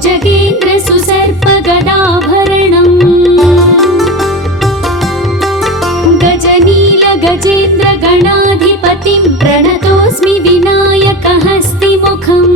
भुजगेन्द्र सुसर्पगदाभरणम् गजनील गजेन्द्र गणाधिपतिं प्रणतोऽस्मि विनायकहस्तिमुखम्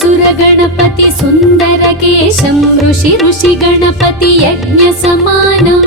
सुर गणपति सुन्दरकेशं ऋषि गणपति यज्ञसमानम्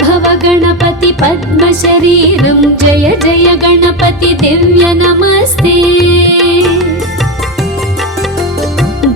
भव गणपति पद्मशरीरं जय जय गणपति दिव्य नमस्ते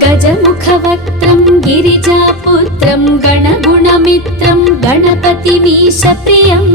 गजमुखवक्त्रं गिरिजापुत्रं गणगुणमित्रं गणपतिमीशप्रियम्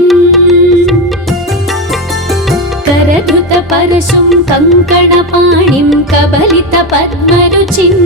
करधृतपरशुं कङ्कणपाणिं कबलितपद्मरुचिम्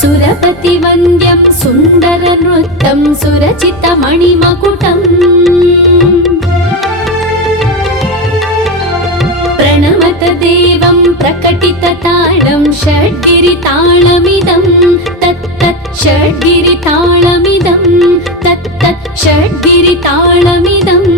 सुरपतिवन्द्यं सुन्दरनृत्यं सुरचितमणिमकुटम् प्रणमत देवं प्रकटितताळं षड्गिरिताळमिदं तत्तत् षड्गिरिताळमिदं तत्तत् षड्गिरिताळमिदम्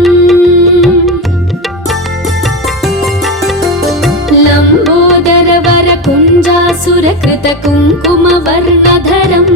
लम्बोदरवरकुञ्जासुरकृतकुङ्कुमवर्णधरम्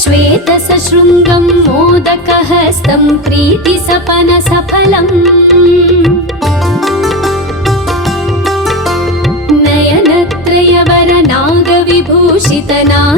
श्वेतसशृङ्गं मोदकहस्तं प्रीतिसपनसफलम्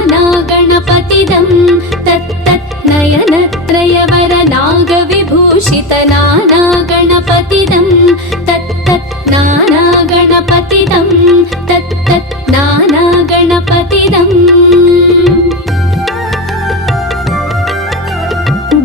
नयनत्रयवरनागविभूषितनानागणपतिदं तत्तत् नयनत्रयवरनागविभूषितनानागणपतिदं तत्तत् नानागणपतिदं तत्तत् नानागणपतिदम्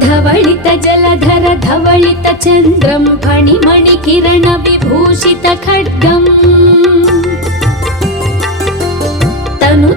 धवलित जलधर धवलित चन्द्रं फणिमणिकिरण विभूषित खड्गम्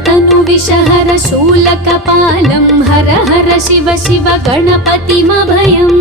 तनु विषहर शूलकपालं हर हर शिव शिव गणपतिमभयम्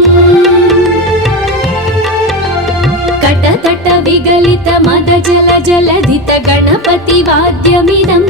कटतट विगलित मद जल जलधित गणपति वाद्यमिदम्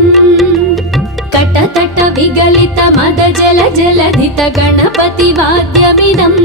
कटतट विगलित मद जल जलधित गणपति वाद्यमिदं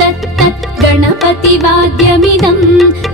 तत्तत् गणपति वाद्यमिदं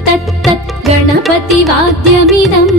तत्तत् गणपति वाद्यमिदम्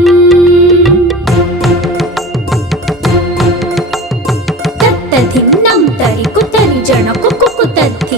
तत्तधिं नं तरि कुतरि जन कुकुतद्धि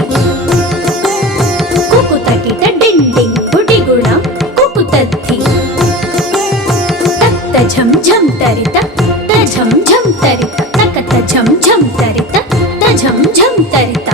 कुकुतकिट डिण्डिं गुडिगुणं कुकुतद्धि तत्त झं झं तरित झं झं तरित तकत झं झं तरित झं झं तरित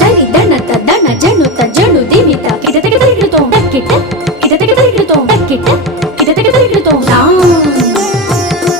तरि दणत दण जणुत जणु दिमित किट तक तरितो तक्किट किट तक तरितो तक्किट किट तक तरितो तां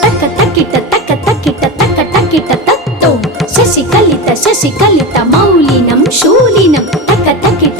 तक तक्किट तक तक्किट तक तक्किट तत्तो शशिकलित मौलिनं शूलिनं तक तक्किट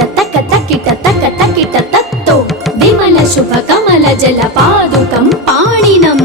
तत्तो विमल शुभ कमल जल पादुकं पाणिनं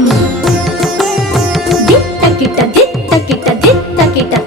दित्तकिट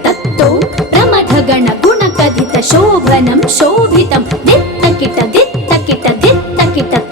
तत्तो प्रमथगण गुणकथित शोभनं शोभितं दित्तकिट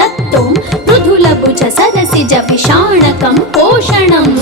तत्तो मृदुलभुज सरसिज विषाणकं पोषणम्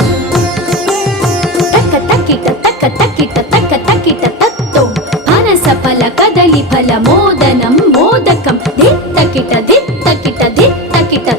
तक्किट तत्तो फनसफल कदलीफल मोदनं मोदकं दित्तकिट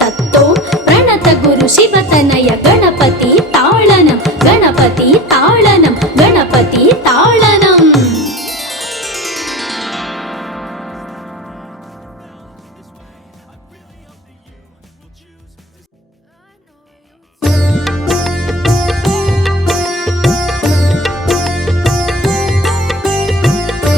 तत्तो प्रणत गुरु शिवतनय गणपति ताळनं गणपति ताळनं गणपति ताळनम्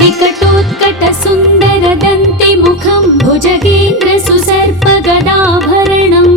विकटोत्कट सुन्दर दन्ति मुखं भुजगेन्द्र सुसर्पगदाभरणम्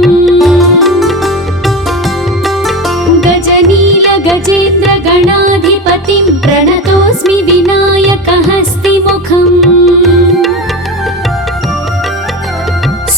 गजनील गजेन्द्र गणाधिपतिं प्रणतोऽस्मि विनायकहस्तिमुखम्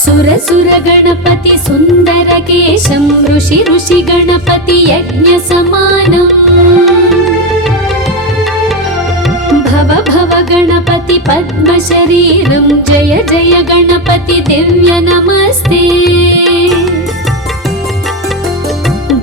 सुर गणपति सुन्दरकेशं ऋषि गणपति यज्ञसमानम् भव गणपति पद्मशरीरं जय जय गणपति दिव्य नमस्ते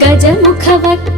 गजमुखवक्त्रं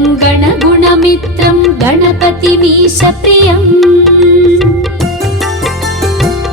सुरचितमणिमकुटं गणगुणमित्रं गणपतिमीशप्रियम्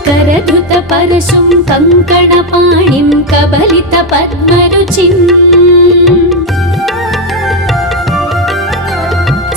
करधृतपरशुं कङ्कणपाणिं कबलितपद्मरुचिम्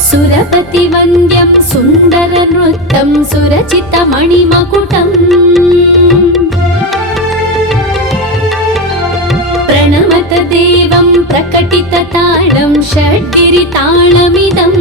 सुरपतिवन्द्यं सुन्दरनृत्यं सुरचितमणिमकुटम् प्रणमत देवं प्रकटितताळं षड्गिरिताळमिदं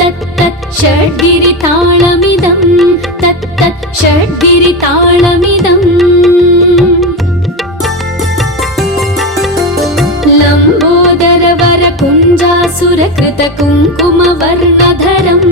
तत्तत् षड्गिरिताळमिदं तत्तत् षड्गिरिताळमिदम् लम्बोदरवरकुञ्जासुरकृतकुङ्कुमवर्णधरं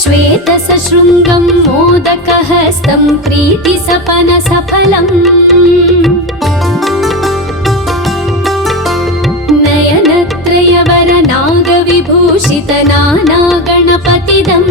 श्वेतसशृङ्गं मोदकहस्तं प्रीतिसपनसफलम् नयनत्रयवरनागविभूषितनानागणपतिदं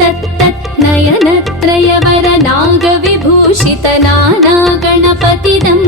तत्तत् नयनत्रयवरनागविभूषितनानागणपतिदं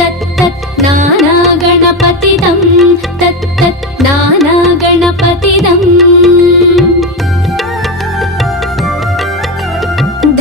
तत्तत् नानागणपतिदं तत्तत् नानागणपतिदम्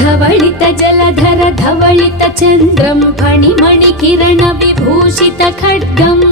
धवलित जलधर धवलित चन्द्रं फणिमणिकिरण विभूषित खड्गम्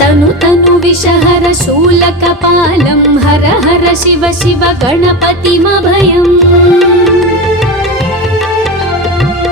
तनु तनु विषहर शूलकपालं हर हर शिव शिव गणपतिमभयम्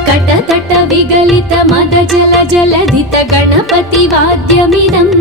कटतट विगलित मद जल जलधित गणपतिवाद्यमिदम्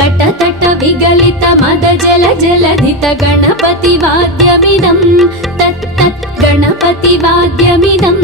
कटतट विगलित मद जल जलधित गणपतिवाद्यमिदं तत्तत् गणपतिवाद्यमिदं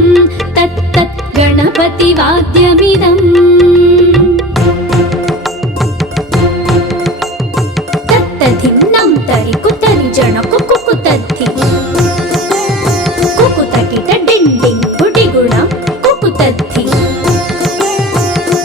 तत्तत् गणपतिवाद्यमिदम् तत्तधिन्नं तरि कुतरि जन कुकुतद्धि कुकुतकिट डिण्डिं गुडिगुणं कुकुतद्धि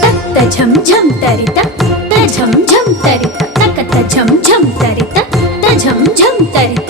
तत्त झं झं तरित झं झं तरित तकत झं झं तरित झं झं तरित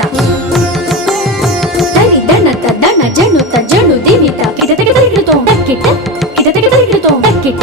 तरि दणत दण जणुत जणु दिवित किट तक तरिकृतो तक्किट किट तक तरिकृतो तक्किट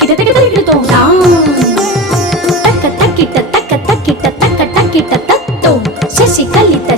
किट तक तरिकृतो तां तक तक्किट तक तक्किट तक तक्किट तत्तो शशिकलित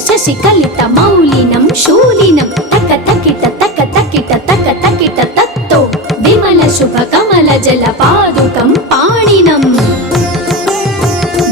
मौलिनं शूलिनं तक तक्किट तत्तो विमल शुभ कमल जल पादुकं पाणिनं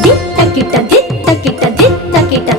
दित्तकिट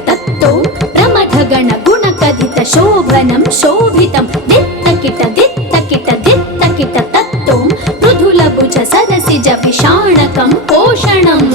तत्तो प्रमथगण गुणकथित शोभनं शोभितं दित्तकिट तत्तो मृदुलभुज सदसिज विषाणकं पोषणम्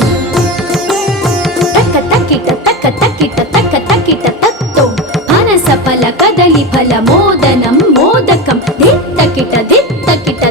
तक्किट तत्तो फनसफल कदलीफल मोदनं मोदकं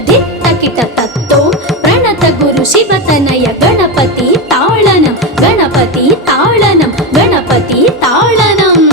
दित्तकिट तत्तो प्रणत गुरु शिवतनय गणपति ताळनं गणपति ताळनं गणपति ताळनम्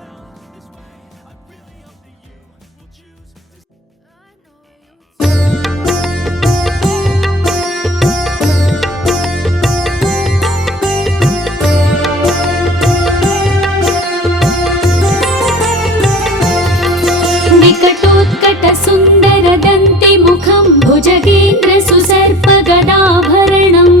विकटोत्कट सुन्दर दन्ति मुखं भुजगेन्द्र सुसर्प गदाभरणम्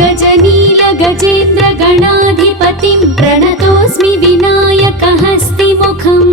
गजनील गजेन्द्र गणाधिपतिं प्रणतोऽस्मि विनायकहस्तिमुखम्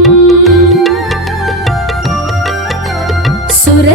सुर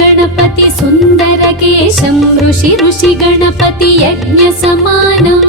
गणपति सुन्दर केशं ऋषि गणपति यज्ञ समानम्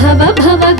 भव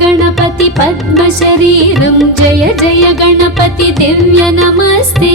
गणपति पद्मशरीरं जय जय गणपति दिव्य नमस्ते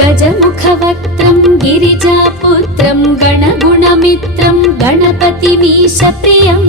गजमुखवक्त्रं गिरिजापुत्रं गणगुणमित्रं गणपतिमीशप्रियम्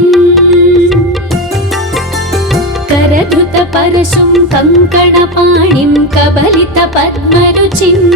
करधृतपरशुं कङ्कणपाणिं कबलितपद्मरुचिम्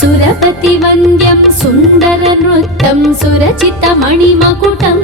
सुरपतिवन्द्यं सुन्दरनृत्यं सुरचितमणिमकुटम्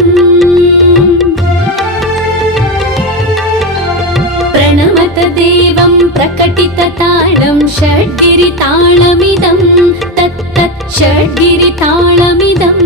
प्रणमत देवं प्रकटितताळं षड्गिरिताळमिदं तत्तत् षड्गिरिताळमिदं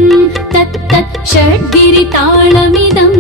तत्तत् षड्गिरिताळमिदम् ताळमिदम्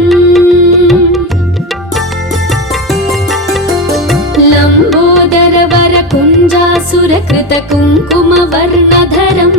लम्बोदरवरकुञ्जासुरकृतकुङ्कुमवर्णधरम्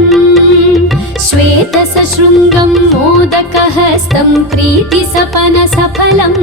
श्वेतसशृङ्गं मोदकहस्तं प्रीतिसपनसफलम्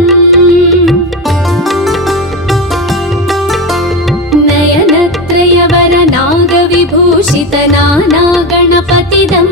नयनत्रयवरनागविभूषितनानागणपतिदं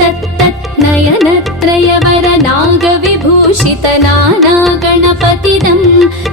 तत्तत् नयनत्रयवरनागविभूषितनानागणपतिदं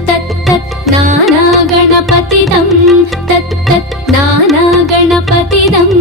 तत्तत् नानागणपतिदं तत्तत् नानागणपतिदम्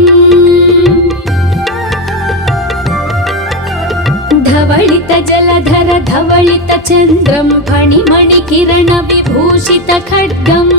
धवलित जलधर धवलित चन्द्रं फणिमणिकिरण विभूषित खड्गम्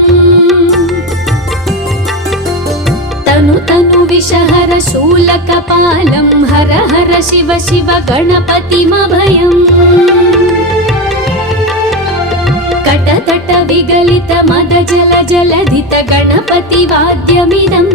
तनु तनु विषहर शूलकपालं हर हर शिव शिव गणपतिमभयम् कटतट विगलित मद जल जलधित गणपति वाद्यमिदम्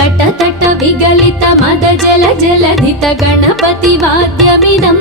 कटतट विगलित मद जल जलधित गणपति वाद्यमिदं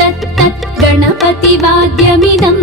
तत्तत् गणपति वाद्यमिदं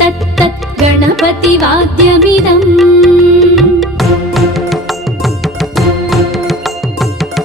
तत्तत् गणपति वाद्यमिदम्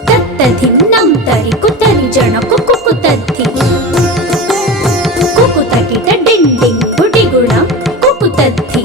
तत्तधिन्नं तरि कुतरि जन कुकुतद्धि कुकुतकिट डिण्डिं गुडिगुणं कुकुतद्धि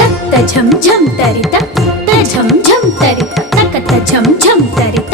तत्त झं झं तरित झं झं तरित तकत झं झं तरित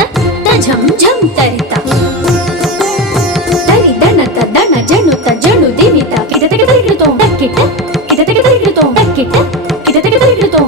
झं झं तरित तरि दणत दण जणुत जणु दिवित किट तक तरिकृतो तक्किट किट तक तरिकृतो तक्किट किट तक तरिकृतो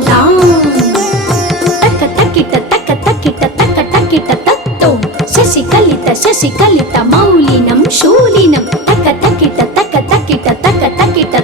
तक तक्किट तक तक्किट तक तक्किट तत्तो शशिकलित मौलिनं शूलिनं तक तक्किट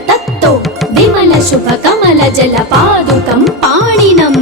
तत्तो विमल शुभ कमल जल पादुकं पाणिनम्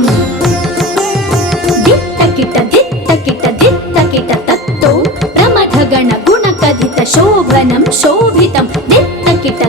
दित्तकिट तत्तो प्रमथगण गुणकथित शोभनं शोभितं दित्तकिट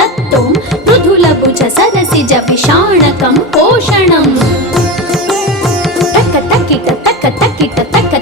तत्तो मृदुलभुज सरसिज विषाणकं पोषणम्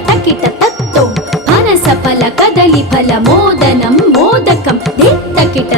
तक्किट तत्तो फनसफल कदलीफल मोदनं मोदकं दित्तकिट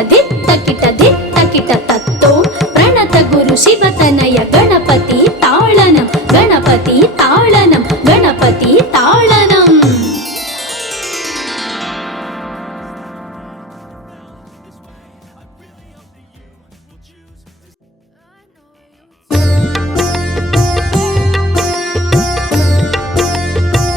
तत्तो प्रणत गुरु शिवतनय गणपति ताळनं गणपति ताळनं गणपति ताळनम्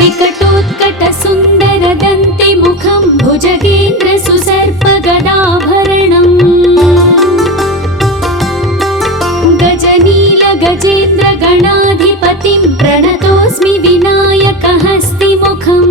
विकटोत्कट सुन्दर दन्ति मुखं भुजगेन्द्र सुसर्प गदाभरणम् गजनील गजेन्द्र गणाधिपतिं प्रणतोऽस्मि विनायक हस्तिमुखम्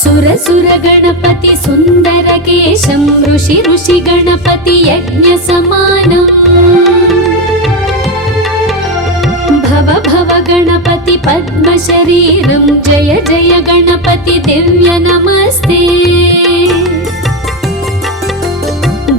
सुर गणपति सुन्दर केशं ऋषि गणपति यज्ञ समानम् भव गणपति पद्म शरीरं जय जय गणपति दिव्य नमस्ते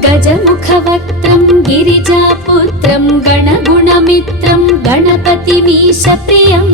गजमुख वक्त्रं गिरिजापुत्रं गणगुणमित्रं गणपतिमीश प्रियम्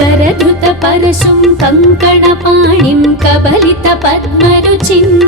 करधृत परशुं कङ्कणपाणिं कबलित पद्मरुचिम्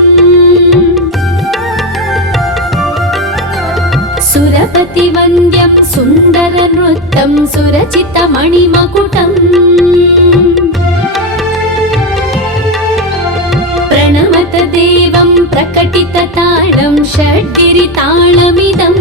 सुरपति वन्द्यं सुन्दर नृत्यं सुरचित मणिमकुटम् प्रणमत देवं प्रकटित ताळं षड्गिरिताळमिदं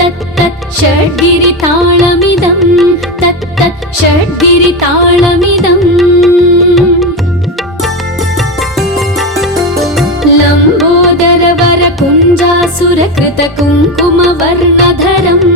तत्तत् षड्गिरिताळमिदं तत्तत् षड्गिरिताळमिदम् लम्बोदरवरकुञ्जासुरकृतकुङ्कुमवर्णधरम्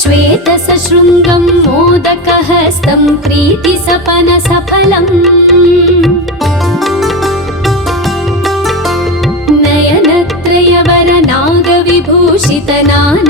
श्वेतसशृङ्गं मोदकहस्तं प्रीतिसपनसफलम्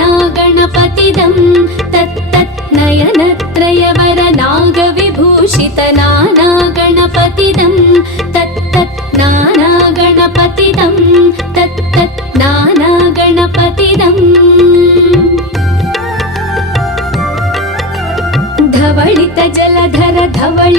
नयनत्रयवरनागविभूषितनानागणपतिदं तत्तत् नयनत्रयवरनागविभूषितनानागणपतिदं तत्तत् नानागणपतिदम्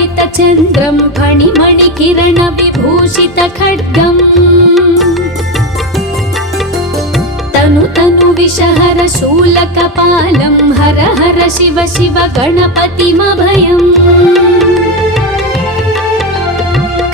धवलितचन्द्रं फणिमणिकिरणविभूषितखड्गम् तनु विषहर शूलकपालं हर हर शिव शिव गणपतिमभयम्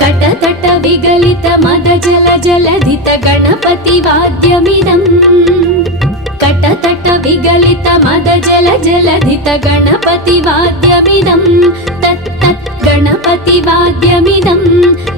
कटतट विगलित मद जल जलधित गणपतिवाद्यमिदम् कटतट विगलित मद जल जलधित गणपतिवाद्यमिदं तत् तत् गणपतिवाद्यमिदं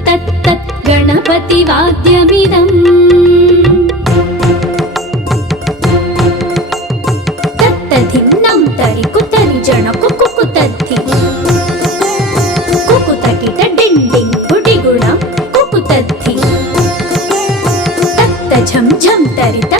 तत् तत् गणपतिवाद्यमिदम् तत्तधिन्नं तरि कुतरि जन कुकुतद्धि कुकुतकिट डिण्डिं गुडिगुणं कुकुतद्धि तत्त झं झं तरित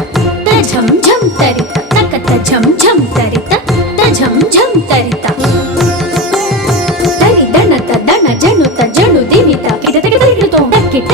झं झं तरित तकत झं झं तरित झं झं तरित तरि दणत दण जणुत जणु दिवित किटतक तरिगितो तक्किट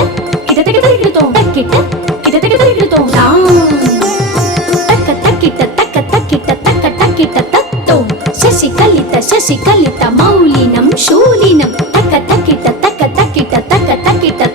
किटतक तरिगितो तक्किट किटतक तरिगितो तक तक्किट तक तक्किट तक तक्किट तत्तो शशिकलित मौलिनं शूलिनं तक तक्किट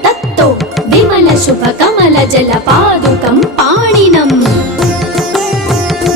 तत्तो विमल शुभ कमल जल पादुकं पाणिनं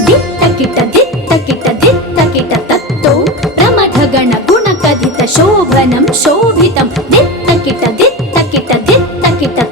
दित्तकिट तत्तो प्रमथगण गुणकथित शोभनं शोभितं दित्तकिट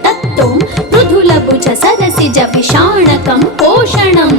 तत्तो मृदुलभुज सरसिज विषाणकं पोषणं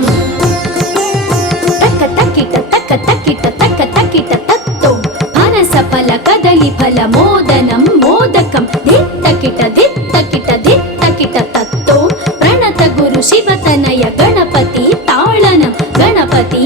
तक्किट तत्तो फनसफल कदलीफल मोदनं मोदकं दित्तकिट तत्तो प्रणत गुरु शिवतनय गणपति ताळनं गणपति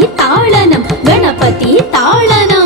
ताळनं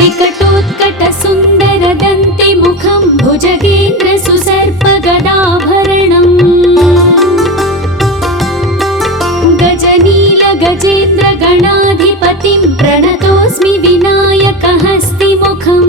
विकटोत्कट सुन्दर दन्ति मुखं भुजगेन्द्र सुसर्प गदाभरणम् गजनील गजेन्द्र गणाधिपतिं प्रणतोऽस्मि विनायक हस्तिमुखम्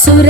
सुर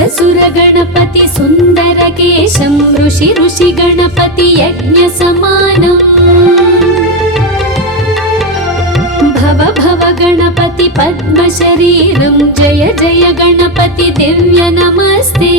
गणपति सुन्दर केशं ऋषि गणपति यज्ञ समानम् भव गणपति पद्म शरीरं जय जय गणपति दिव्य नमस्ते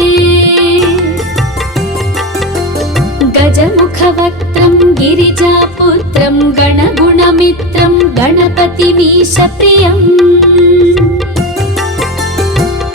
गजमुख वक्त्रं गिरिजापुत्रं गणगुणमित्रं गणपतिमीश प्रियम्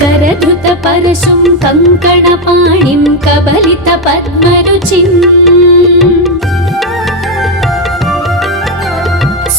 करधृत परशुं कङ्कणपाणिं कबलित पद्मरुचिम्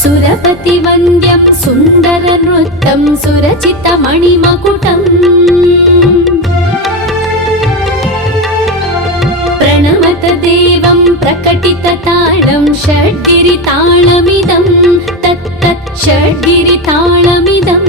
सुरपति वन्द्यं सुन्दर नृत्यं सुरचित मणिमकुटम् प्रणमत देवं प्रकटित ताळं षड्गिरिताळमिदं तत् तत् षड्गिरिताळमिदं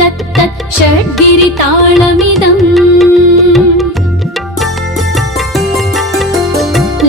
तत् तत् षड्गिरिताळमिदम्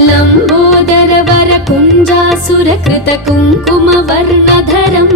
लम्बोदर वर कुञ्जासुरकृत कुङ्कुमवर्णधरम्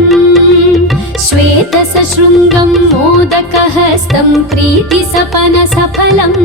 श्वेत सशृङ्गं मोदकहस्तं प्रीतिसपन सफलम्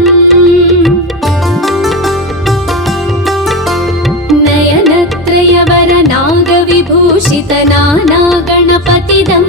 नयनत्रयवर नागविभूषित नाना गणपतिदं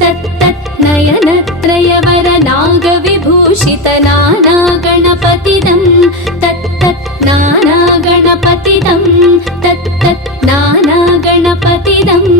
तत् तत् नयनत्रयवर नागविभूषित नाना गणपतिदं तत् तत् नाना गणपतिदं तत् तत् नाना गणपतिदम्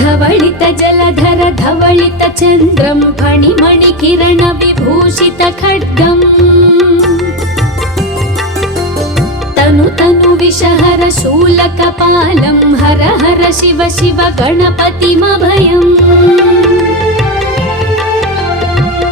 धवलित जलधर धवलित चन्द्रं फणिमणिकिरण विभूषित खड्गम् तनु विषहर शूलकपालं हर हर शिव शिव गणपतिमभयम्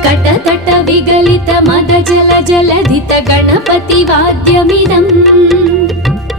कटतट विगलित मद जल जलधित गणपतिवाद्यमिदम्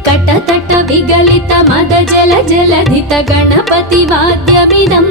कटतट विगलित मद जल जलधित गणपतिवाद्यमिदं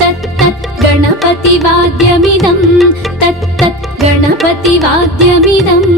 तत् तत् गणपतिवाद्यमिदं तत् तत् गणपतिवाद्यमिदम्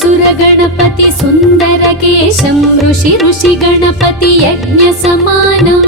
सुर गणपति सुंदर केशं ऋषि ऋषि गणपति यज्ञ समानम्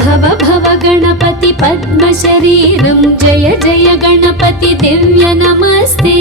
भव भव गणपति पद्म शरीरं जय जय गणपति दिव्य नमस्ते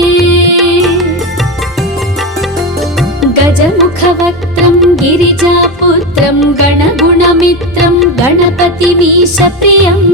गजमुख वक्त्रं गिरिजापुत्रं गणगुणमित्रं गणपतिमीश प्रियम्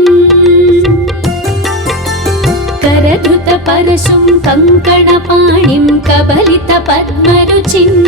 करधृत परशुं कंकणपाणिं कबलित पद्मरुचिम्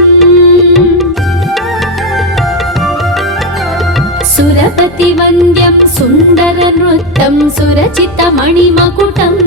सुरपति वन्द्यं सुन्दर नृत्यं सुरचित मणिमकुटम्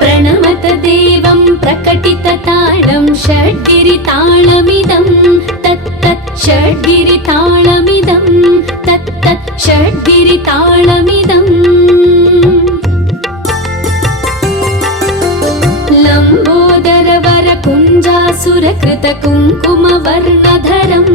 प्रणमत देवं प्रकटित ताळं षड्गिरिताळमिदं तत्तत् षड्गिरिताळमिदं तत्तत् षड्गिरिताळमिदम् लम्बोदर वर कुञ्जासुरकृत कुङ्कुमवर्णधरम्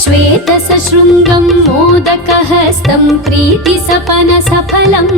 श्वेत सशृङ्गं मोदकहस्तं प्रीतिसपन सफलम्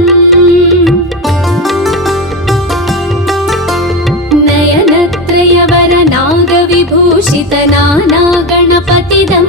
नयनत्रयवर नागविभूषित नाना गणपतिदं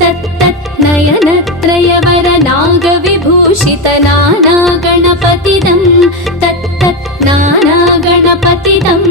तत्तत् नयनत्रयवर नागविभूषित नाना गणपतिदं तत्तत् नाना गणपतिदं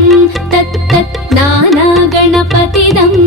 तत्तत् नाना गणपतिदम्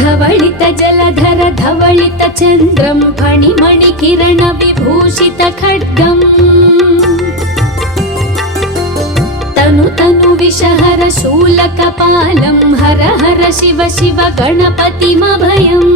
धवलित जलधर धवलित चन्द्रं फणिमणि किरण विभूषित खड्गम् तनु तनु विषहर शूलकपालं हर हर शिव शिव गणपतिमभयम्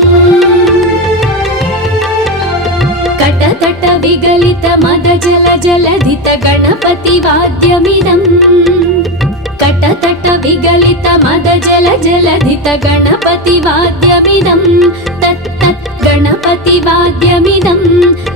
कटतट विगलित मद जल जलधित गणपति वाद्यमिदम् कटतट विगलित मद जल जलधित गणपति वाद्यमिदं तत्तत् गणपति वाद्यमिदं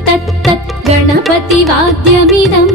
तत्तत् गणपति वाद्यमिदम्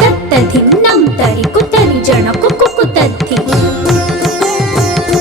तत्तधिन्नं तरि कुतरि जन कुकुतद्धि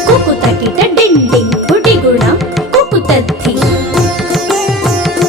कुकुतकिट डिण्डिं गुडिगुणं कुकुतद्धि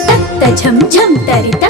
तत्त झं झं तरित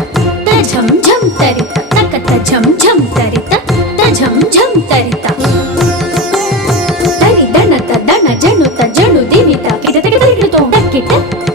झं झं तरित तकत झं झं तरित झं झं तरित तरि दणत दण जणुत जणु दिवित किटतक तरिकृतो तक्किट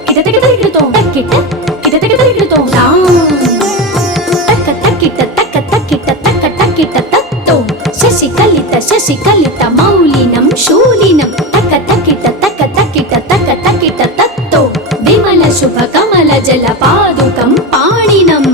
किटतक तरिकृतो तक्किट किटतक तरिकृतो तक्क तक्किट तक्क तक्किट तक्क तक्किट तत्तो शशिकलित मौलिनं शूलिनं तक्क तक्किट तत्तो विमल शुभ कमल जल पादुकं पाणिनम्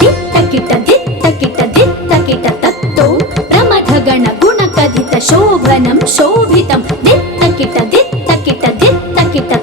दित्तकिट तत्तो प्रमथ गण गुण कथित शोभनं शोभितं दित्तकिट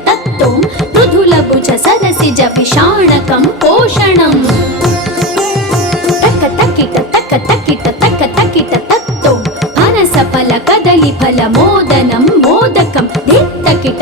तत्तो मृदुल भुज सरसिज विषाणकं पोषणम् तक्क तक्किट तत्तो फनस फल कदली फल मोदनं मोदकं दित्तकिट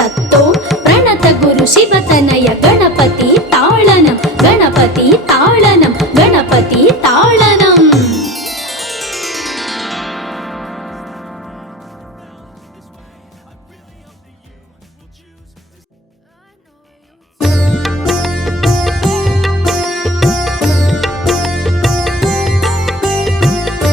तत्तो प्रणत गुरु शिवतनय गणपति ताळनं गणपति ताळनं गणपति ताळनम्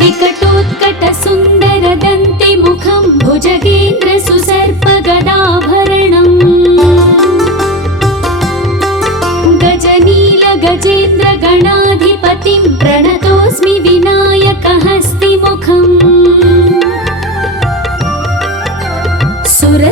विकटोत्कट सुन्दर दन्ति मुखं भुजगेन्द्र सुसर्प गदाभरणम् गजनील गजेन्द्र गणाधिपतिं प्रणतोऽस्मि विनायकहस्तिमुखम् सुर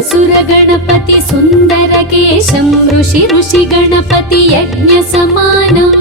गणपति सुन्दर केशं ऋषि ऋषि गणपति यज्ञ समानम्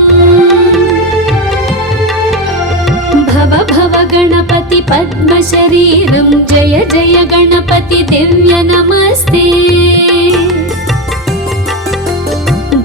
भव भव गणपति पद्म शरीरं जय जय गणपति दिव्य नमस्ते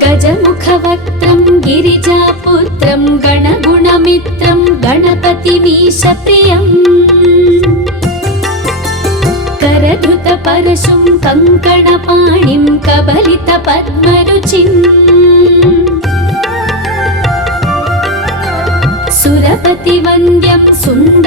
गजमुख वक्त्रं गिरिजापुत्रं गणगुणमित्रं गणपतिमीश प्रियम् करधृत परशुं कंकणपाणिं कबलित पद्मरुचिम्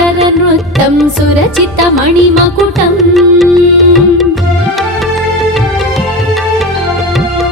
सुन्दरनृत्तं सुरचितमणिमकुटम्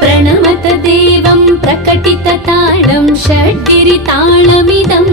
प्रणमत देवं प्रकटितताळं षड्गिरिताळमिदं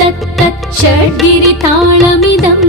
तत्तत् षड्गिरिताळमिदं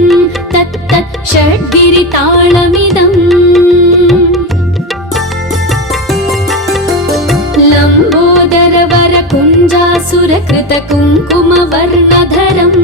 तत्तत् षड्गिरिताळमिदम् लम्बोदरवरकुञ्जासुरकृतकुङ्कुमवर्णधरम्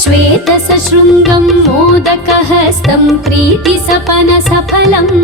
श्वेतसशृङ्गं मोदकहस्तं प्रीतिसपनसफलम्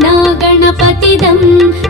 नयनत्रयवरनागविभूषितनानागणपतिदं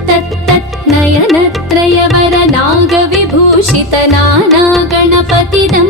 तत्तत् नयनत्रयवरनागविभूषितनानागणपतिदं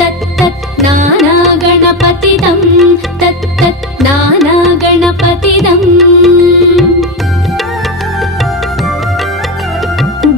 तत्तत् नानागणपतिदं तत्तत् नानागणपतिदम्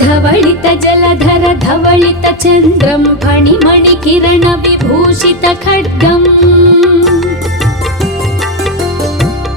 धवलित जलधर धवलित चन्द्रं फणिमणिकिरण विभूषित खड्गम्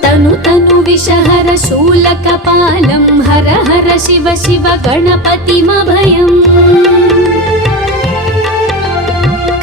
तनु तनु विषहर शूलकपालं हर हर शिव शिव गणपतिमभयम्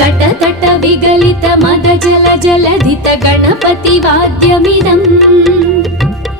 कटतट विगलित मद जल जलधित गणपति वाद्यमिदम्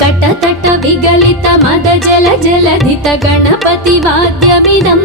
कटतट विगलित मद जल जलधित गणपति वाद्यमिदं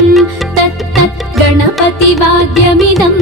तत्तत् गणपति वाद्यमिदं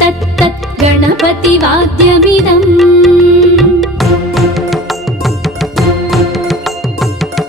तत्तत् गणपति वाद्यमिदम्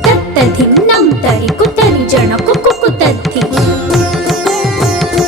तत्तधिन्नं तरि कुतरि जन कुकुतद्धि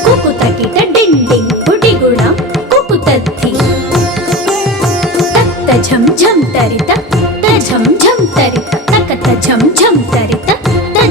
कुकुतकिट डिण्डिं गुडिगुणं कुकुतद्धि तत्त झं झं तरित झं झं तरित तकत झं झं तरित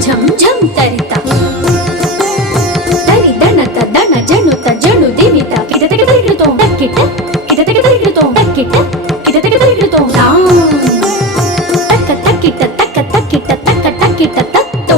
झं झं तरित तरि दणत दण जणुत जणु दिवित किटतक तरिगिडुतो तक्किट किटतक तरिगिडुतो तक्किट किटतक तरिगिडुतो तक्क तक्किट तक्क तक्किट तक्क तक्किट तत्तो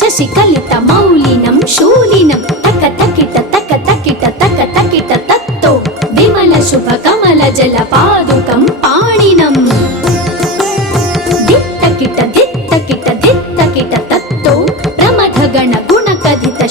शशिकलित मौलिनं शूलिनं तक्क तक्किट तक्क तक्किट तक्क तक्किट तत्तो विमल शुभ कमल जल पादुकं पाणिनम्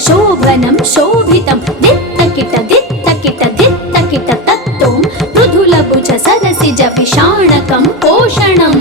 शोभनं शोभितं दित्तकिट दित्तकिट दित्तकिट तत्तो मृदुलभुज सरसिज विषाणकं पोषणम्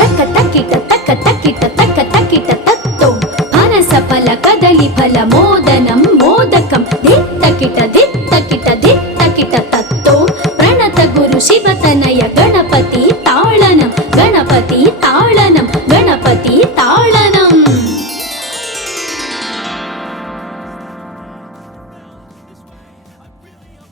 तक्क तक्किट तक्क तक्किट तक्क तक्किट तत्तो फनसफल कदलीफल मोदनं मोदकं दित्तकिट दित्तकिट दित्तकिट तत्तो प्रणत गुरु शिवतनय गणपति ताळनं गणपति ताळनं गणपति ताळनं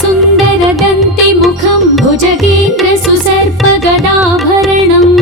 सुन्दरदन्ति मुखं भुजगेन्द्र सुसर्पगदाभरणम्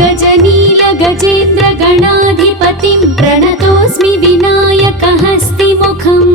गजनील गजेन्द्र गणाधिपतिं प्रणतोऽस्मि विनायकहस्तिमुखम्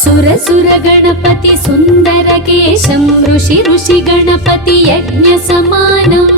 सुर गणपति सुन्दरकेशं ऋषि गणपति यज्ञसमानम्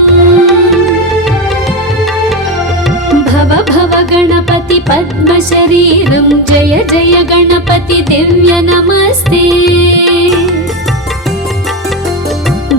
भव गणपति पद्मशरीरं जय जय गणपति दिव्य नमस्ते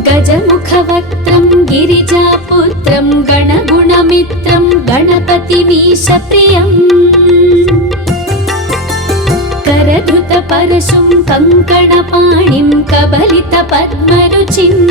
गजमुखवक्त्रं गिरिजापुत्रं गणगुणमित्रं गणपतिमीशप्रियम् करधृतपरशुं कङ्कणपाणिं कबलितपद्मरुचिम्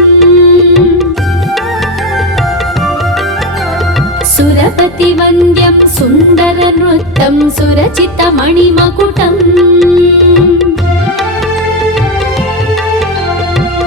सुरपतिवन्द्यं सुन्दरनृत्तं सुरचितमणिमकुटम्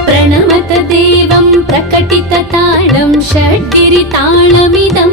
प्रणमत देवं प्रकटितताळं षड्गिरिताळमिदं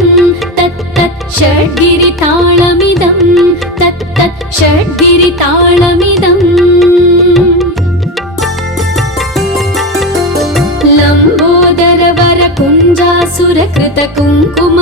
तत्तत् षड्गिरिताळमिदं तत्तत् षड्गिरिताळमिदम्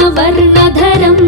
लम्बोदरवरकुञ्जासुरकृतकुङ्कुमवर्णधरम्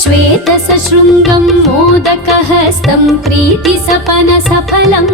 श्वेतसशृङ्गं मोदकहस्तं प्रीतिसपनसफलम्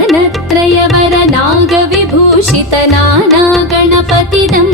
नयनत्रयवर नागविभूषित नाना गणपतिदं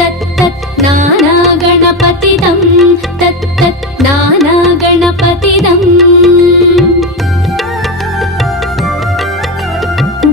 तत्तत् नाना गणपतिदं तत्तत् नाना गणपतिदम्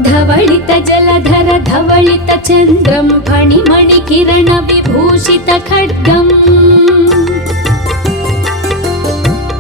धवलित जलधर धवलित चन्द्रं फणिमणि किरण विभूषित खड्गम्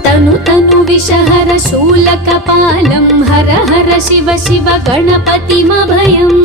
तनु तनु विषहर शूलकपालं हर हर शिव शिव गणपतिमभयम्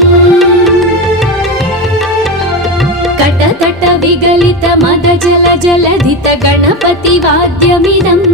कटतट विगलित मद जल जलधित गणपति वाद्यमिदम्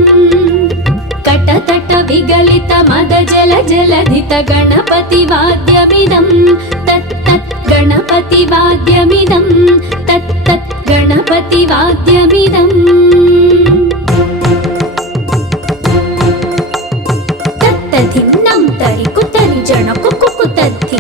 कटतट विगलित मद जल जलधित गणपति वाद्यमिदं तत्तत् गणपति वाद्यमिदं तत्तत् गणपति वाद्यमिदम् तत्तधिन्नं तरि कुतरि जन कुकुतद्धि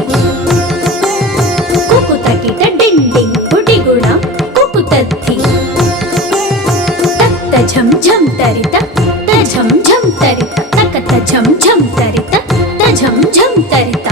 कुकुतकिट डिण्डिं गुडिगुणं कुकुतद्धि तत्त झं झं तरित झं झं तरित तकत झं झं तरित झं झं तरित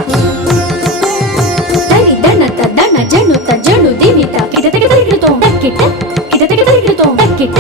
तरि दनत दन जनुत जनु दिवित किटतक तरिगितो तक्किट किटतक तरिगितो तक्किट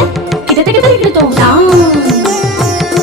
किटतक तरिगितो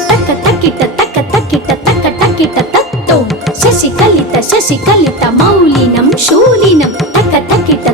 तक्क तक्किट तक्क तक्किट तक्क तक्किट तत्तो शशिकलित मौलिनं शूलिनं तक्क तक्किट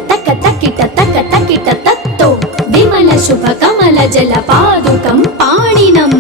तत्तो विमल शुभ कमल जल पादुकं पाणिनम्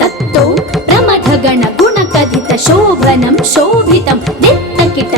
तत्तो प्रमथ गण गुण कथित शोभनं शोभितं दित्तकिट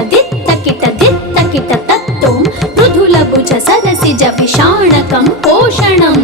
तत्तो मृदुल भुज सदसिज विषाणकं पोषणम्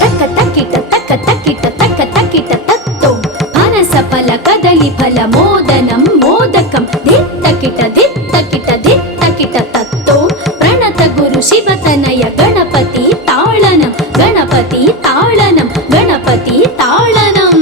तक्क तक्किट तत्तो फनस फल कदली फल मोदनं मोदकं दित्तकिट तत्तो प्रणत गुरु शिवतनय गणपति ताळनं गणपति ताळनं गणपति ताळनम्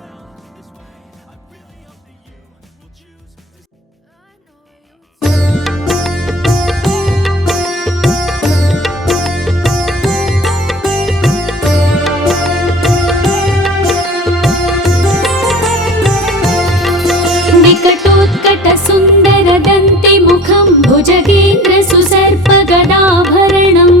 विकटोत्कट सुन्दर दन्ति मुखं भुजगेन्द्र सुसर्प गदाभरणम्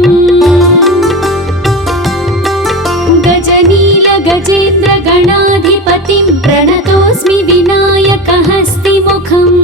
गजनील गजेन्द्र गणाधिपतिं प्रणतोऽस्मि विनायकहस्तिमुखम्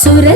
सुर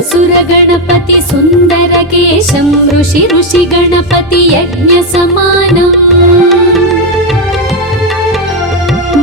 गणपति सुन्दर केशं ऋषि गणपति यज्ञ समानम्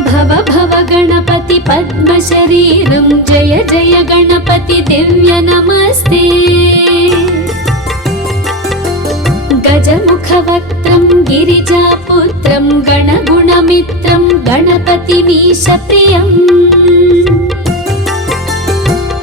भव गणपति पद्म शरीरं जय जय गणपति दिव्य नमस्ते गजमुख वक्त्रं गिरिजापुत्रं गणगुणमित्रं गणपतिमीश प्रियम्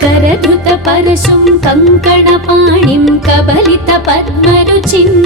करधृत परशुं कङ्कणपाणिं कबलित पद्मरुचिम्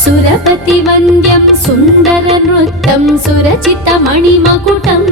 सुरपति वन्द्यं सुन्दर नृत्यं सुरचित मणिमकुटम्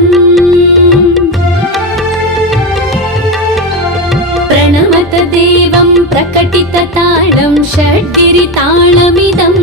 प्रणमत देवं प्रकटित ताळं षड्गिरिताळमिदं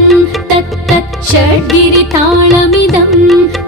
तत्तत् षड्गिरिताळमिदं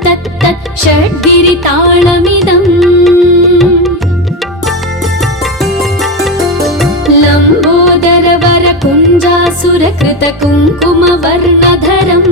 तत्तत् षड्गिरिताळमिदम् लम्बोदर वर कुञ्जासुरकृत कुङ्कुम वर्णधरम्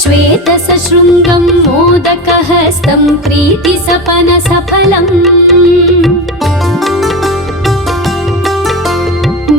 श्वेत सशृङ्गं मोदकहस्तं प्रीति सपन सफलम्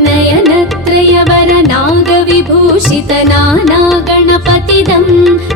नयनत्रयवर नागविभूषित नाना गणपतिदं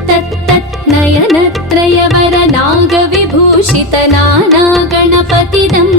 तत्तत् नयनत्रयवर नागविभूषित नाना गणपतिदं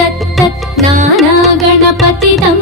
तत्तत् नाना गणपतिदं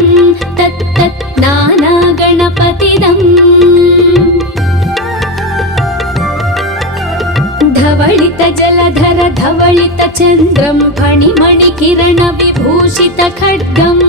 तत्तत् नाना गणपतिदम् धवलित जलधर धवलित चन्द्रं फणिमणि किरण विभूषित खड्गम्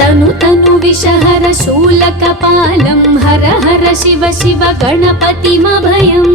तनु तनु विषहर शूलकपालं हर हर शिव शिव गणपतिमभयम्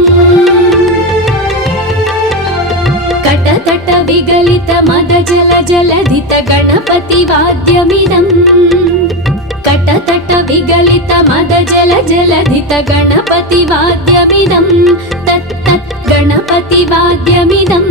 कट कटतट विगलित मद जल जलधित गणपति वाद्यमिदम् कटतट विगलित मद जल जलधित गणपति वाद्यमिदम् तत् तत् गणपति वाद्यमिदम्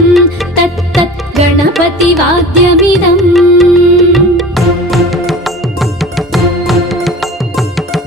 तत् तत् गणपति वाद्यमिदम्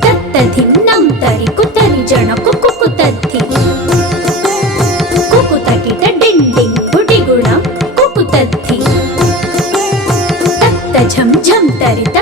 तत्तधिन्नं तरि कुतरि जण कुकुतद्धि कुकुतकिट डिण्डिं गुडिगुणं कुकुतद्धि तत्त झं झं तरित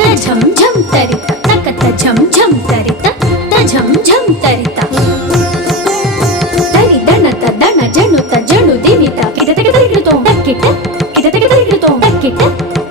तझं झं तरित तकत झं झं तरित तझं झं तरित तरि दणत दण जणुत जणु दिवित किटतक तरिकृतो तक्किट किटतक तरिकृतो तक्किट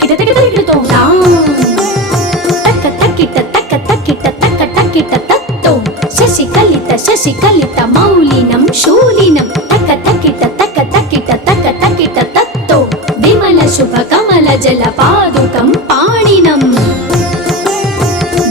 किटतक तरिकृतो तक्क तक्किट तक्क तक्किट तक्क तक्किट तत्तो शशिकलित मौलिनं शूलिनं तक्क तक्किट तत्तो विमल शुभ कमल जल पादुकं पाणिनं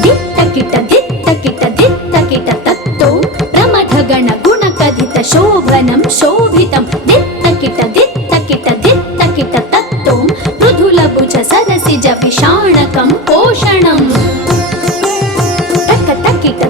दित्तकिट तत्तो प्रमथ गण गुण कथित शोभनं शोभितं दित्तकिट तत्तो मृदुल भुज सरसिज विषाणकं पोषणं तक्क तक्किट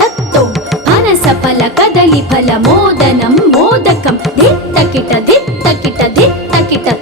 तत्तो फनस फल कदली फल मोदनं मोदकं दित्तकिट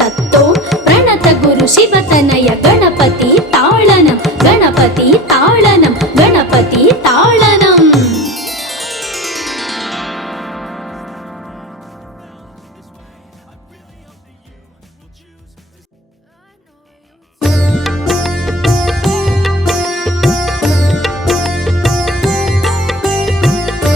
तत्तो प्रणत गुरु शिवतनय गणपति ताळनं गणपति ताळनं गणपति ताळनं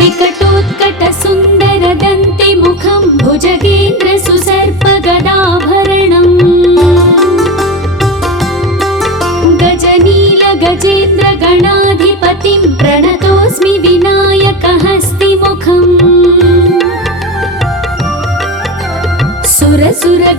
विकटोत्कट सुन्दर दन्ति मुखं भुजगेन्द्र सुसर्प गदाभरणं गजनील गजेन्द्र गणाधिपतिं प्रणतोऽस्मि विनायक हस्तिमुखम् सुर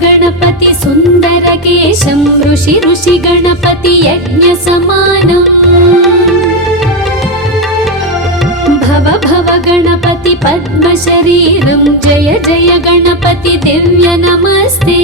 गणपति सुन्दर केशं ऋषि गणपति यज्ञ समानम् भव गणपति पद्म शरीरं जय जय गणपति दिव्य नमस्ते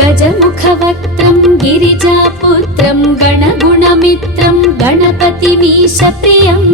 गजमुख वक्त्रं गिरिजापुत्रं गणगुणमित्रं गणपतिमीश प्रियम्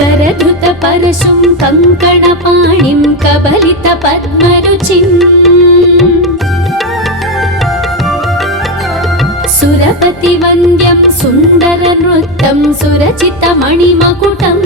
करधृत परशुं कङ्कणपाणिं कबलित पद्मरुचिम् सुरपति वन्द्यं सुन्दर नृत्यं सुरचित मणिमकुटम्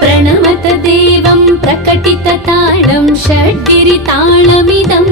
प्रणमत देवं प्रकटित ताळं षड्गिरिताळमिदं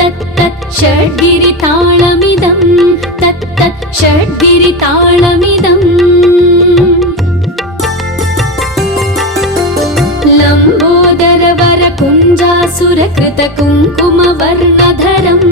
तत्तत् षड्गिरिताळमिदं तत्तत् षड्गिरिताळमिदम् लम्बोदर वर कुञ्जासुरकृत कुङ्कुमवर्णधरम्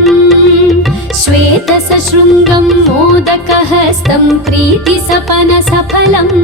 श्वेत सशृङ्गं मोदकहस्तं प्रीतिसपन सफलम्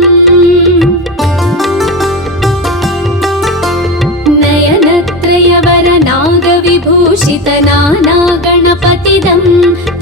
नयनत्रयवर नागविभूषित नाना गणपतिदं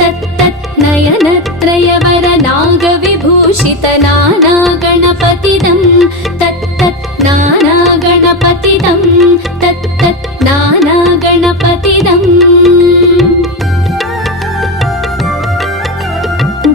तत्तत् नयनत्रयवर नागविभूषित नाना गणपतिदं तत्तत् नाना गणपतिदं तत्तत् नाना गणपतिदम्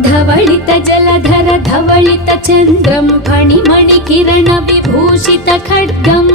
धवलित जलधर धवलित चन्द्रं फणिमणि किरण विभूषित खड्गम्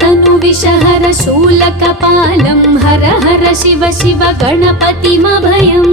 तनु विषहर शूलकपालं हर हर शिव शिव गणपतिमभयम्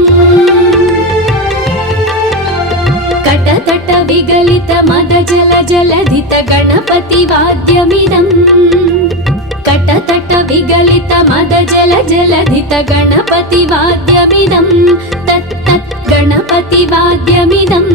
कटतट विगलित मद जल जलधित गणपति वाद्यमिदम् कटतट विगलित मद जल जलधित गणपति वाद्यमिदम् तत् तत् गणपति वाद्यमिदम्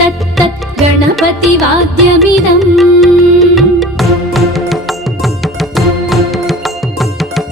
तत् तत् गणपति वाद्यमिदम्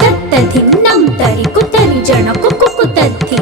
तत्तधिन्नं तरि कुतरि जण कुकुतद्धि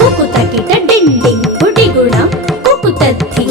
कुकुतकिट डिण्डिं गुडिगुणं कुकुतद्धि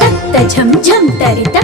तत्त झं झं तरित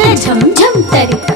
तझं झं तरित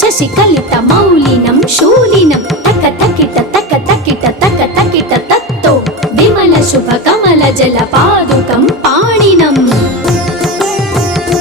శశికలిత మౌలినం శూలినం తక తకిట తక తకిట తక తకిట తత్తో విమల శుభ కమల జల పాదుకం పాణినం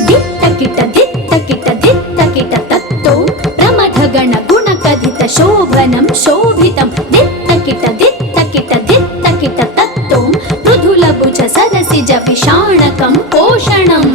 దిత్తకిట దిత్తకిట దిత్తకిట తత్తో ప్రమథ గణ గుణ కథిత శోభనం శోభితం దిత్తకిట దిత్తకిట దిత్తకిట తత్తో మృదుల భుజ సరసిజ విషాణకం పోషణం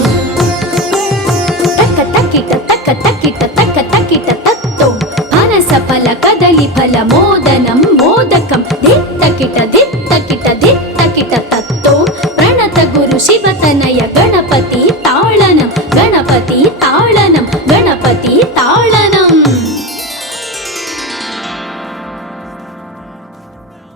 తక తకిట తక తకిట తక తకిట తత్తో పనస ఫల కదలి ఫల మోదనం మోదకం దిత్తకిట దిత్తకిట దిత్తకిట తత్తో ప్రణత గురు శివతనయ గణపతి తాళనం గణపతి తాళనం గణపతి తాళనం.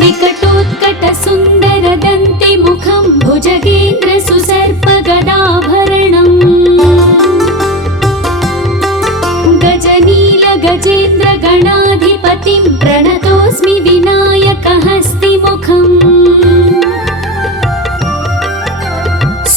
వికటోత్కట సుందర దంతి ముఖం భుజగేంద్ర సుసర్ప గదాభరణం గజనీల గజేంద్ర గణాధిపతిం ప్రణతోస్మి వినాయక హస్తి ముఖం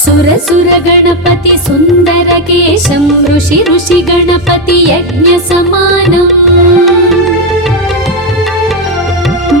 సురసుర గణపతి సుందర కేశం ఋషి ఋషి గణపతి యజ్ఞ సమానం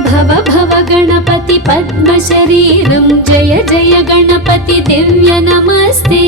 భవ భవ గణపతి పద్మ శరీరం జయ జయ గణపతి దివ్య నమస్తే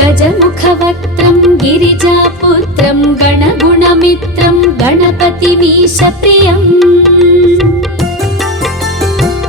గజముఖ వక్త్రం గిరిజాపుత్రం గణగుణమిత్రం గణపతి మీశ ప్రియం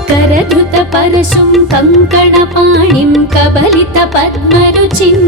करधृत परशुं कंकणपाणिं कबलित पद्मरुचिम्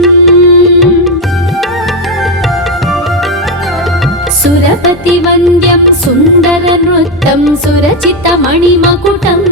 सुरपति वन्द्यं सुन्दर नृत्यं सुरचित मणिमकुटम्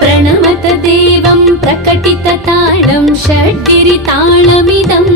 प्रणमत देवं प्रकटित ताळं षड्गिरिताळमिदं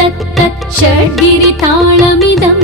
तत्तत् षड्गिरिताळमिदं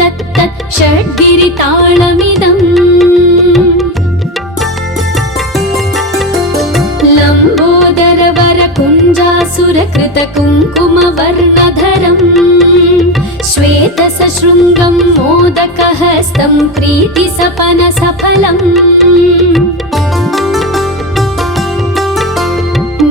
तत्तत् षड्गिरिताळमिदम् लम्बोदर वर कुञ्जासुरकृत कुङ्कुमवर्णधरम् श्वेत सशृङ्गं मोदकहस्तं प्रीतिसपन सफलम्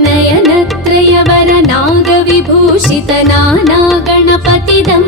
नयनत्रयवर नागविभूषित नाना गणपतिदं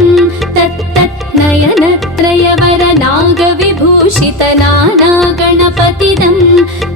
तत्तत् नयनत्रयवर नागविभूषित नाना गणपतिदं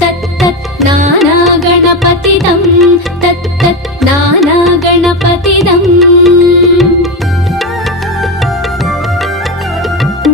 तत्तत् नाना गणपतिदं तत्तत् नाना गणपतिदम्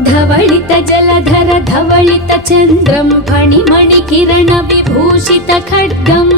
धवलित जलधर धवलित चन्द्रं फणिमणि किरण विभूषित खड्गम्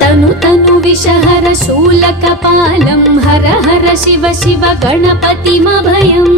तनु तनु विषहर शूलकपालं हर हर शिव शिव गणपतिमभयम्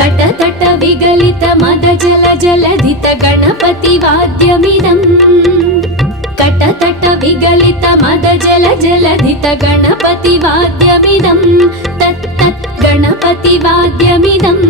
कटतट विगलित मद जल जलधित गणपति वाद्यमिदम् कटतट विगलित मद जल जलधित गणपति वाद्यमिदं तत्तत् गणपति वाद्यमिदं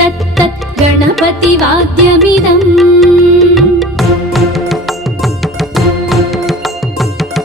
तत्तत् गणपति वाद्यमिदम्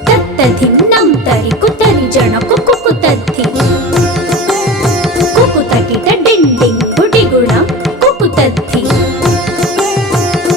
तत्तधिन्नं तरि कुतरि जन कुकुतद्धि कुकुतकिट डिण्डिं गुडिगुणं कुकुतद्धि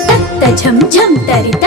तत्त झं झं तरित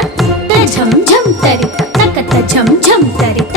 झं झं तरित तकत झं झं तरित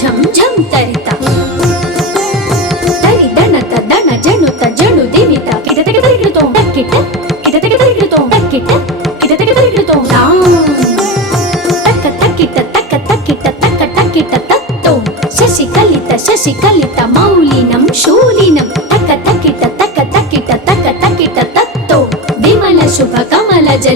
झं झं तरित तरि दणत दण जणुत जणु दिवित किटतक तरिकृतो तक्किट किटतक तरिकृतो तक्किट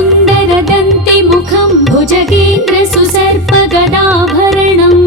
सुन्दरदन्तिमुखं भुजगेन्द्र सुसर्पगदाभरणम्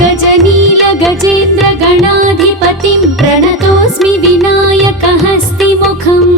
गजनील गजेन्द्र गणाधिपतिं प्रणतोऽस्मि विनायकहस्तिमुखम्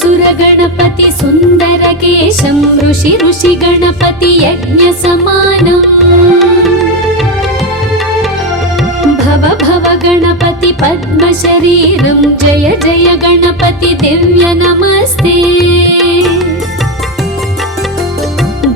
सुर गणपति सुन्दरकेशं ऋषि गणपति यज्ञसमानम् भव गणपति पद्मशरीरं जय जय गणपति दिव्य नमस्ते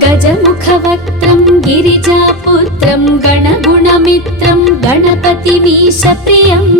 गजमुखवक्त्रं गिरिजापुत्रं गणगुणमित्रं गणपतिमीशप्रियम्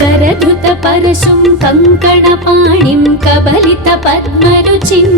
करधृतपरशुं कङ्कणपाणिं कबलितपद्मरुचिम्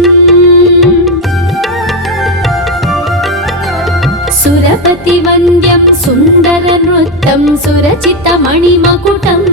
सुरपतिवन्द्यं सुन्दरनृत्यं सुरचितमणिमकुटम्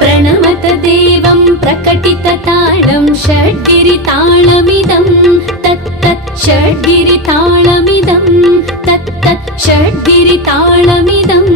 प्रणमत देवं प्रकटितताळं षड्गिरिताळमिदं तत्तत् षड्गिरिताळमिदं तत्तत् षड्गिरिताळमिदम्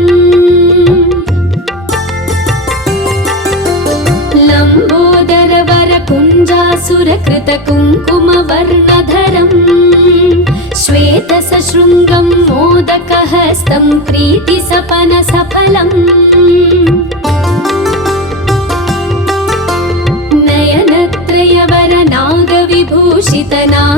लम्बोदरवरकुञ्जासुरकृतकुङ्कुमवर्णधरम् श्वेतसशृङ्गं मोदकहस्तं प्रीतिसपनसफलम्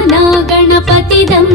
नयनत्रयवरनागविभूषितनानागणपतिदं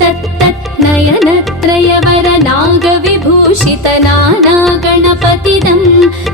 तत्तत् नयनत्रयवरनागविभूषितनानागणपतिदं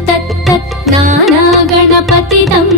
तत्तत् नानागणपतिदं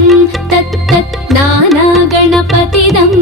तत्तत् नानागणपतिदम्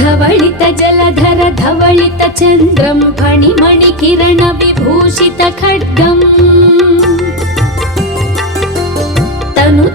धवलित जलधर धवलित चन्द्रं फणिमणिकिरण विभूषित खड्गम्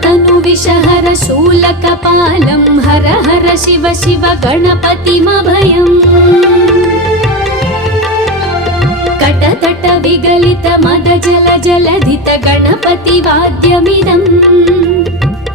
तनु विषहर शूलकपालं हर हर शिव शिव गणपतिमभयम् कटतट विगलित मद जल जलधित गणपतिवाद्यमिदम्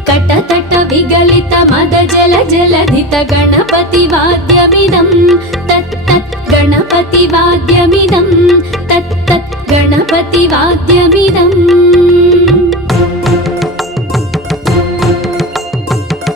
कटतट विगलित मद जल जलधित गणपतिवाद्यमिदं तत्तत् गणपतिवाद्यमिदं तत्तत् गणपतिवाद्यमिदम्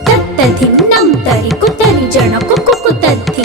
तत्तधिन्नं तरि कुतरि जण कुकुतद्धि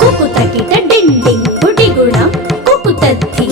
कुकुतकिट डिण्डिं गुडिगुणं कुकुतद्धि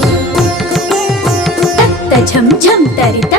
तत्त झं झं तरित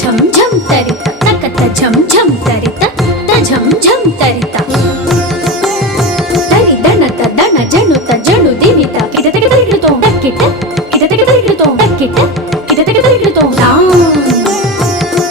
झं झं तरित तकत झं झं तरित झं झं तरित तरि दणत दण जणुत जणु दिवित किटतक तरिकृतो तक्किट किटतक तरिकृतो तक्किट किटतक तरिकृतो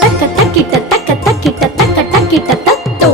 तक्क तक्किट तक्क तक्किट तक्क तक्किट तत्तो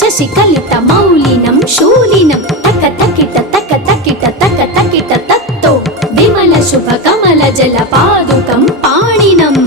शशिकलित मौलिनं शूलिनं तक्क तक्किट तक्क तक्किट तक्क तक्किट तत्तो विमल शुभ कमल जल पादुकं पाणिनम्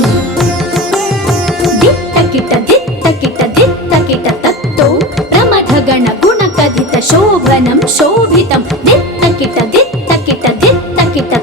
तत्तो प्रमथ गण गुणकथित शोभनं शोभितं दित्तकिट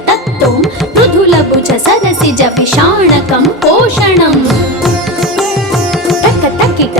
तत्तो मृदुलभुज सदसिज विषाणकं पोषणम् तक्क तक्किट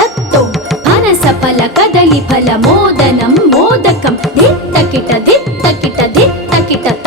तत्तो फनसफल कदलीफल मोदनं मोदकं दित्तकिट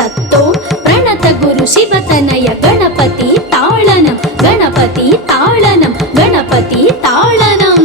तत्तो प्रणत गुरु शिवतनय गणपति ताळनं गणपति ताळनं गणपति ताळनम्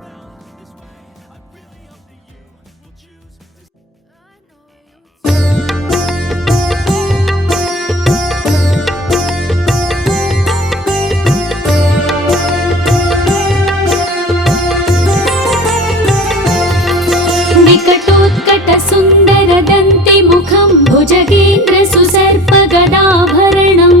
विकटोत्कट सुन्दरदन्तिमुखं भुजगेन्द्र सुसर्पगदाभरणम्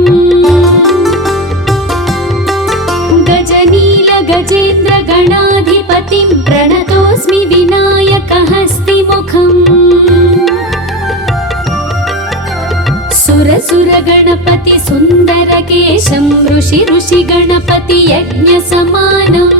गजनील गजेन्द्र गणाधिपतिं प्रणतोऽस्मि विनायकहस्तिमुखम् सुर गणपति सुन्दरकेशं ऋषि गणपति यज्ञसमानम्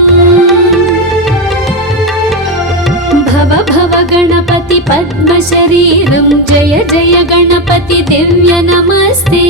भव गणपति पद्मशरीरं जय जय गणपति दिव्य नमस्ते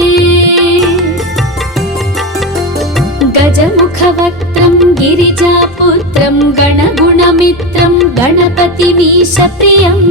गिरिजापुत्रं गणगुणमित्रं गणपतिमीशप्रियम्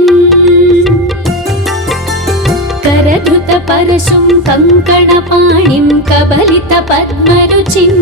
करधृतपरशुं कङ्कणपाणिं कबलितपद्मरुचिम्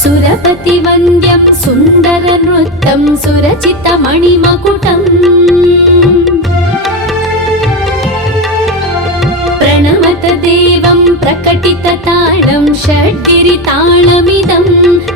सुरपतिवन्द्यं सुन्दरनृत्यं सुरचितमणिमकुटम् प्रणमत देवं प्रकटितताळं षड्गिरिताळमिदं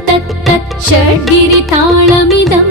तत्तत् षड्गिरिताळमिदं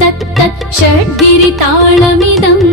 तत्तत् षड्गिरिताळमिदम्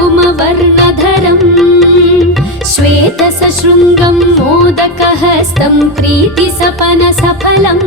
लम्बोदरवरकुञ्जासुरकृतकुङ्कुमवर्णधरम् श्वेतसशृङ्गं मोदकहस्तं प्रीतिसपनसफलम्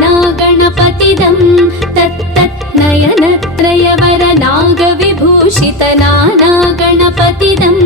नयनत्रयवरनागविभूषितनानागणपतिदं तत्तत् नयनत्रयवरनागविभूषितनानागणपतिदं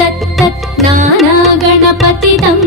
तत्तत् नानागणपतिदं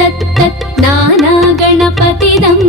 तत्तत् नानागणपतिदम्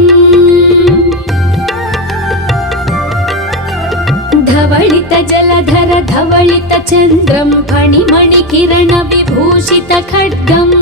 धवलितजलधर धवलितचन्द्रं फणिमणिकिरणविभूषितखड्गम्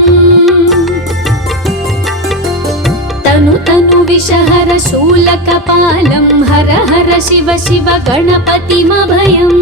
तनु विषहर शूलकपालं हर हर शिव शिव गणपतिमभयम्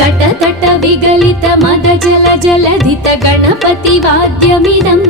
कटतट विगलित मद जल जलधित गणपतिवाद्यमिदम्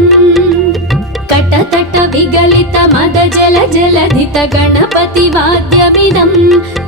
कटतट विगलित मद जल जलधित गणपतिवाद्यमिदम्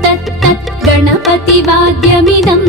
तत्तत् गणपतिवाद्यमिदं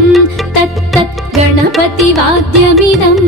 तत्तत् गणपतिवाद्यमिदम्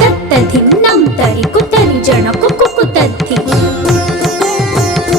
तत्तधिन्नं तरि कुतरि जन कुकुतद्धि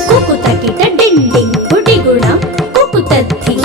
कुकुतकिट डिण्डिं गुडिगुणं कुकुतद्धि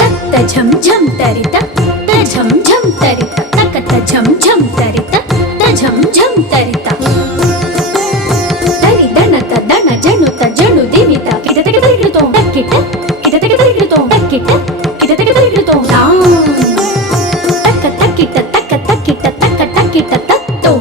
तत्त झं झं तरित तझं झं तरित तकत झं झं तरित तझं झं तरित तरि दणत दण जणुत जणु दिवित किटतक तरिकृतो तक्किट किटतक तरिकृतो तक्किट किटतक तरिकृतो तक्क तक्किट तक्क तक्किट तक्क तक्किट तत्तो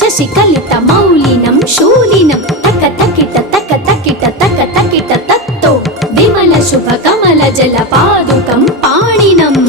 शशिकलित मौलिनं शूलिनं तक्क तक्किट तक्क तक्किट तक्क तक्किट तत्तो विमल शुभ कमल जल पादुकं पाणिनम्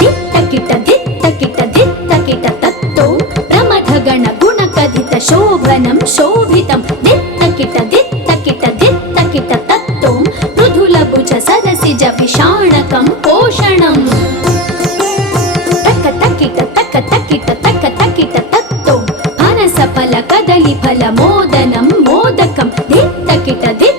दित्तकिट दित्तकिट दित्तकिट तत्तो प्रमथ गण गुणकथित शोभनं शोभितं दित्तकिट